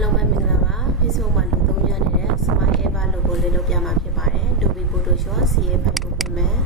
Hello မင်္ဂလာပါ Facebook မှာလူသုံးရနေတဲ့ Smile Ever logo လေးလုပ်ပြမှာဖြစ်ပါတယ် Adobe Photoshop CA file ကိုပြင်မယ်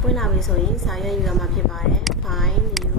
ပွင့်လာပြီဆိုရင်စာရွက်ယူရမှာဖြစ်ပါတယ် File New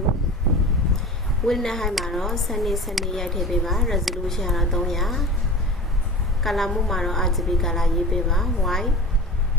Width နဲ့ Height မှာတော့စနစ်ရိုက်ထည့်ပေးပါ Resolution ကတော့300 Color မှုမှာတော့ RGB color ရေးပေးပါ White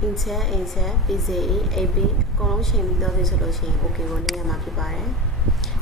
Inset PCE AB အကုန်လုံးချိန်ပြီးတော့ပြီဆိုလို့ရှိရင် okay ကိုနေရမှာဖြစ်ပါတယ်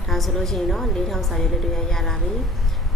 ဒါဆိုလို့ရှိရင်တော့4000စာရွက်တွေရလာပြီ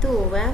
သူ့ကိုပဲ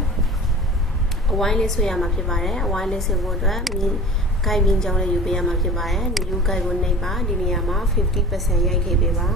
အဝိုင်းလေးဆွဲရမှာဖြစ်ပါတယ်အဝိုင်းလေးဆွဲဖို့အတွက်ဂိုက်ပြင်းကြောင်းလေးယူပေးရမှာဖြစ်ပါတယ်ယူဂိုက်ကိုနှိပ်ပါဒီနေရာမှာ 50% ရိုက်ထည့်ပေးပါ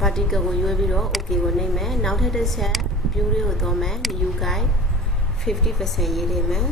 particle ကိုရွေးပြီးတော့ okay ကိုနှိပ်မယ်နောက်ထပ်တစ်ချက် view လေးကိုသွားမယ်ယူဂိုက် 50% ရေးပေးမယ်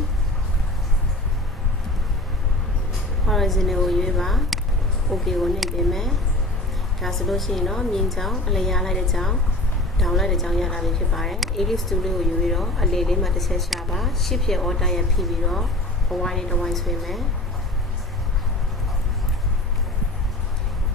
horizontal ကိုရွေးပါ okay ကိုနှိပ်ပေးမယ်ဒါဆိုလို့ရှိရင်တော့မြင်းချောင်းအလျားလိုက်တဲ့ချောင်းဒေါင်းလိုက်တဲ့ချောင်းရလာပြီဖြစ်ပါတယ် ellipse tool လေးကိုယူပြီးတော့အလေလေးမှာတစ်ချက်ရှာပါ10ဖြစ် order ရဖိပြီးတော့အဝိုင်းလေးတစ်ဝိုင်းဆွဲမယ်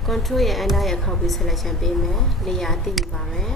control ရဲ့ under ရခောက်ပြီး selection ပေးမယ်လေယာသိယူပါမယ်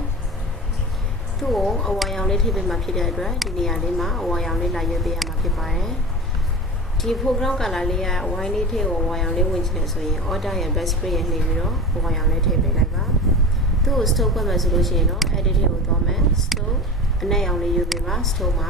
သူ့ကိုအဝါရောင်လေးထည့်ပေးမှဖြစ်တဲ့အတွက်ဒီနေရာလေးမှာအဝါရောင်လေးလာရွေးပေးရမှာဖြစ်ပါတယ်ဒီ foreground color လေးကဝိုင်းလေးထည့်ကိုဝါရောင်လေးဝင်ချင်တယ်ဆိုရင် order ရဲ့ backspace ရဲ့နှိပ်ပြီးတော့ဝါရောင်လေးထည့်ပေးလိုက်ပါသူ့ကို stroke ပတ်မယ်ဆိုလို့ရှိရင်တော့ edit ကိုသွားမယ် stroke အနက်ရောင်လေးရွေးပေးပါ stroke မှာ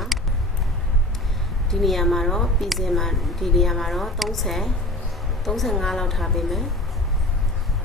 ဒီနေရာမှာတော့ pixel မှာဒီနေရာမှာတော့35လောက်ထားပေးမယ်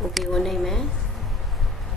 okay ကိုနှိပ်မယ်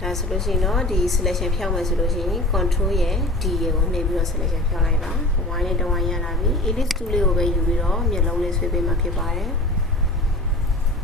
ဒါဆိုလို့ရှိရင်တော့ဒီ selection ဖြောက်မယ်ဆိုလို့ရှိရင် control ရဲ့ D ကိုနှိပ်ပြီးတော့ selection ဖြောက်လိုက်ပါဝိုင်းလေးတစ်ဝိုင်းရလာပြီ ellipse tool လေးကိုပဲယူပြီးတော့မျက်လုံးလေးဆွဲပေးမှဖြစ်ပါတယ်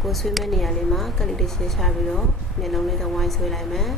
ကိုဆွဲမဲ့နေရာလေးမှာ click လေးရှင်းချပြီးတော့မျက်လုံးလေးတစ်ဝိုင်းဆွဲလိုက်မယ်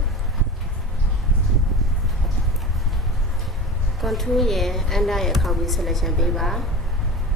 control ရဲ့ under ရဲ့ခောက်ပြီး selection ပေးပါ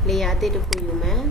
layer တစ်ခုယူမယ်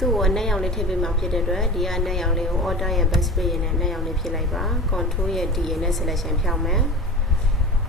သူ့ကိုအနက်ရောင်လေးထည့်ပေးမှဖြစ်တဲ့အတွက်ဒီကအနက်ရောင်လေးကို order ရဲ့ backspace ရဲ့နဲ့အနက်ရောင်လေးဖြစ်လိုက်ပါ control ရဲ့ D ရဲ့နဲ့ selection ဖြောက်မယ်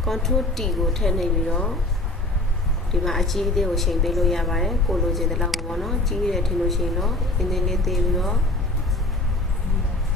control T ကိုထည့်နေပြီးတော့ဒီမှာအကြီးသေးကိုချိန်ပေးလို့ရပါတယ်ကိုလိုချင်တဲ့လောက်ပေါ့နော်ကြီးရတယ်ထင်လို့ရှိရင်တော့အင်းလေးသေးပြီးတော့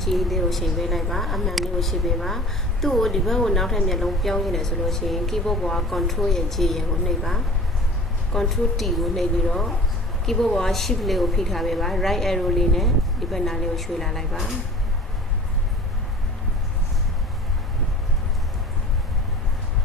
ကြီးသေးကိုချိန်ပေးလိုက်ပါအမှန်လေးကိုရှင်းပေးပါသူ့ကိုဒီဘက်ကိုနောက်ထပ်မျက်လုံးပြောင်းနေတယ်ဆိုလို့ရှိရင် keyboard ပေါ်က control ရဲ့ J ရဲ့ကိုနှိပ်ပါ control T ကိုနှိပ်ပြီးတော့keyboard ပေါ်က shift လေးကိုဖိထားပေးပါ right arrow လေးနဲ့ဒီဘက်နားလေးကိုရွှေ့လာလိုက်ပါ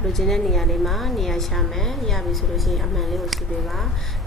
လိုချင်တဲ့နေရာလေးမှာနေရာရှာမယ်ရပြီဆိုလို့ရှိရင်အမှန်လေးကိုရှင်းပေးပါ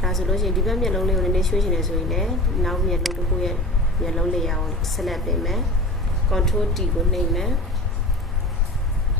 ဒါဆိုလို့ရှိရင်ဒီဘက်မျက်လုံးလေးကိုနည်းနည်းရွှေ့ချင်တယ်ဆိုရင်လည်းနောက်မျက်လုံးတစ်ခုရဲ့မျက်လုံးလေးရအောင် select ပေးမယ် control T ကိုနှိပ်မယ်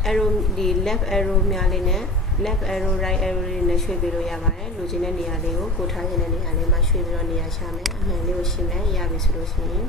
arrow ဒီ left arrow များလေးနဲ့ left arrow right arrow လေးနဲ့ရွှေ့ပေးလို့ရပါတယ်လိုချင်တဲ့နေရာလေးကိုကိုထားချင်တဲ့နေရာလေးမှာရွှေ့ပြီးတော့နေရာရှာမယ်အမှန်လေးကိုရှင်းမယ်ရပြီဆိုလို့ရှိရင်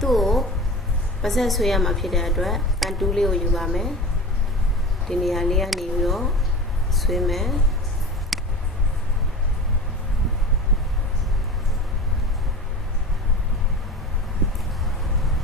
သူ့ကိုပါဆက်ဆွဲရမှာဖြစ်တဲ့အတွက်ပန်တူးလေးကိုယူပါမယ်ဒီနေရာလေးကနေပြီးတော့ဆွဲမယ်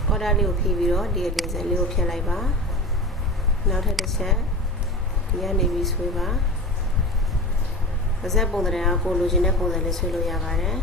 အော်ဒါလေးကိုဖြည့်ပြီးတော့ဒီလေဆန်လေးကိုဖြတ်လိုက်ပါနောက်ထပ်တစ်ချက်ဒီကနေပြီးဆွဲပါပါဆက်ပုံသဏ္ဍာန်ကိုလိုချင်တဲ့ပုံစံလေးဆွဲလို့ရပါတယ်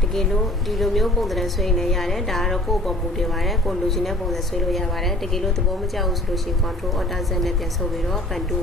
တကယ်လို့ဒီလိုမျိုးပုံသဏ္ဍာန်ဆွဲရင်လည်းရတယ်ဒါကတော့ကိုယ့်ပေါ်မူတည်ပါတယ်ကိုလိုချင်တဲ့ပုံစံဆွဲလို့ရပါတယ်တကယ်လို့သဘောမကျဘူးဆိုလို့ရှိရင် control alt z နဲ့ပြန်ဆုပ်ပြီးတော့ပတ်တူ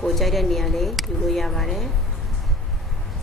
ကိုကြိုက်တဲ့နေရာလေးယူလို့ရပါတယ်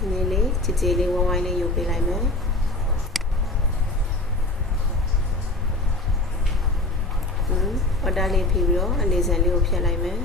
ဒီလေးကြည်ကြည်လေးဝိုင်းဝိုင်းလေးယူပေးလိုက်မယ်အော်ဒါလေးဖြည့်ပြီးတော့အလေးစံလေးကိုဖြတ်လိုက်မယ်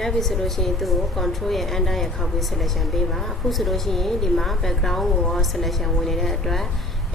ရပြီဆိုလို့ရှိရင်သူ့ကို control ရဲ့ under ရဲ့ခောက်ပြီး selection ပေးပါအခုဆိုလို့ရှိရင်ဒီမှာ background ကို selection ဝင်နေတဲ့အတွက်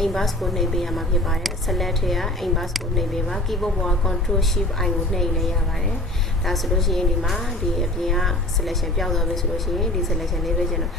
inverse ကိုနှိပ်ပေးရမှာဖြစ်ပါတယ် select ရဲ့ inverse ကိုနှိပ်ပေးပါ keyboard ပေါ်က control shift i ကိုနှိပ်လည်းရပါတယ်ဒါဆိုလို့ရှိရင်ဒီမှာဒီအပြင်က selection ပြောက်သွားပြီဆိုလို့ရှိရင်ဒီ selection လေးပဲကျွန်တော်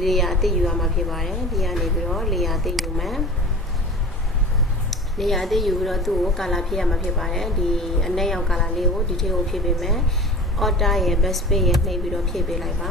layer အသစ်ယူရမှာဖြစ်ပါတယ်ဒီကနေပြီးတော့ layer အသစ်ယူမယ်နေရာအသစ်ယူပြီးတော့သူ့ကို color ဖြည့်ရမှာဖြစ်ပါတယ်ဒီအနက်ရောင် color လေးကိုဒီထဲကိုဖြည့်ပေးမယ် order ရဲ့ backspace ရဲ့နှိပ်ပြီးတော့ဖြည့်ပေးလိုက်ပါ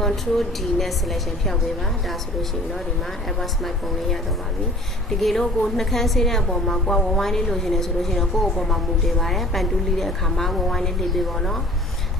control D နဲ့ selection ဖြောက်ပေးပါဒါဆိုလို့ရှိရင်တော့ဒီမှာ ever smile ပုံလေးရတော့ပါပြီတကယ်လို့ကိုနှခမ်းဆေးတဲ့အပေါ်မှာကိုဝိုင်းလေးလိုချင်တယ်ဆိုလို့ရှိရင်တော့ကိုယ့်အပေါ်မှာမူတည်ပါတယ်ပန်တူးလေးတဲ့အခါမှာဝိုင်းလေးလှည့်ပေးပါတော့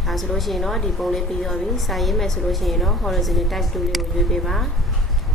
ဒါဆိုလို့ရှိရင်တော့ဒီပုံလေးပြီးတော့ပြီစာရေးမယ်ဆိုလို့ရှိရင်တော့ horizontal type 2လေးကိုရွေးပေးပါ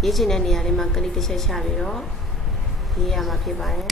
ရေးချင်တဲ့နေရာလေးမှာ click တစ်ချက်ချပြီးတော့ရေးရမှာဖြစ်ပါတယ်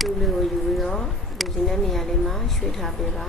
တူလေးကိုယူပြီးတော့လူချင်းတဲ့နေရာလေးမှာရွှေ့ထားပေးပါ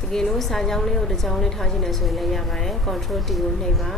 တကယ်လို့စာကြောင်းလေးကိုတစ်ကြောင်းလေးထားချင်တယ်ဆိုရင်လည်းရပါတယ် control T ကိုနှိပ်ပါ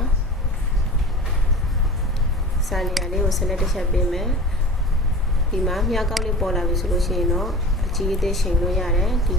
စာနေရာလေးကို select တစ်ချက်ပေးမယ်ဒီမှာမြားကောက်လေးပေါ်လာပြီဆိုလို့ရှိရင်တော့အကြီးအသေးချိန်လို့ရတယ်ဒီ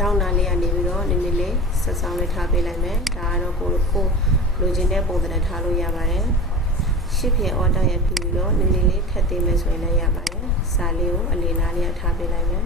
တောင်းနာလေးကနေပြီးတော့နည်းနည်းလေးဆက်ဆောင်လေးထားပေးလိုက်မယ်ဒါကတော့ကိုလိုချင်တဲ့ပုံစံထားလို့ရပါတယ်ရှစ်ပြင် order ရပြီးတော့နည်းနည်းလေးထပ်သိမယ်ဆိုရင်လည်းရပါတယ်စာလေးကိုအလေးနားလေးထားပေးလိုက်မယ်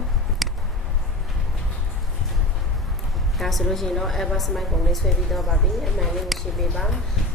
ဒါဆိုလို့ရှိရင်တော့ ever smile ပုံလေးဆွဲပြီးတော့ပါပြီအမှန်လေးကိုရှင်းပေးပါ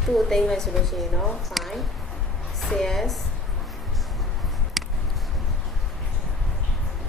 သူ့ကိုသိမ်းမယ်ဆိုလို့ရှိရင်တော့ file cs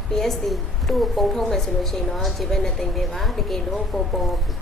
PSD သူ့ပုံထုတ်မယ်ဆိုလို့ရှိရင်တော့ဒီဘက်နဲ့တင်ပေးပါတကယ်လို့ပုံ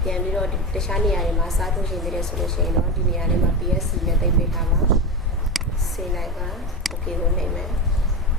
ပြန်ပြီးတော့တခြားနေရာတွေမှာစားထုတ်ရှင်သေးတယ်ဆိုလို့ရှိရင်တော့ဒီနေရာလေးမှာ PSD နဲ့တင်ပေးထားပါဆေးလိုက်ပါ okay ကိုနှိပ်မယ်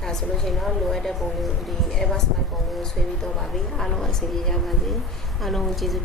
ဒါဆိုလို့ရှိရင်တော့လိုအပ်တဲ့ပုံလေးဒီ ever smile ပုံလေးကိုဆွဲပြီးတော့ပါပြီအားလုံးအဆင်ပြေကြပါစေအားလုံးကိုကျေးဇူး